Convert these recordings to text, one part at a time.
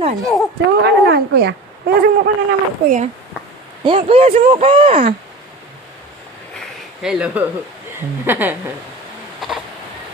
naman. Sumuka na naman, kuya. Kuya, sumuka na naman, kuya. Ayan, kuya, sumuka. Hello.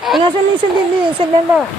Kaya sa nisa din, sa baba.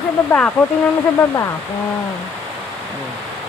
Sa baba ko. Tingnan mo sa baba ko.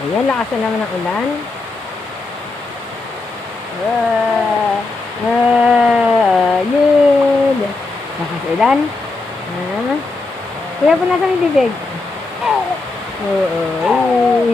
Ayan, lakas na naman ng ulan. Yun. Lakas ulan. Kuya, punasan yung bibig. Oo. Ay,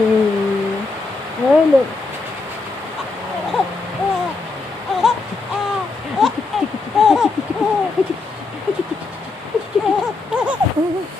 look.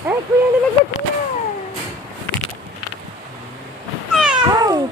Ay, kuya, nalaglag ko na. Ay.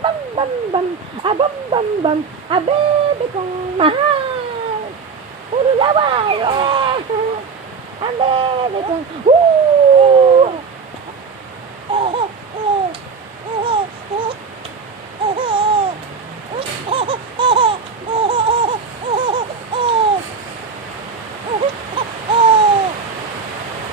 Bam, bam, bam. Bam, bam, bam. Bebe kong mahal. Puro laway. Bebe kong. Woo!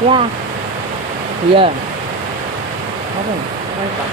Yeah. Yeah. Okay. Okay pa.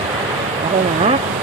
Okay na.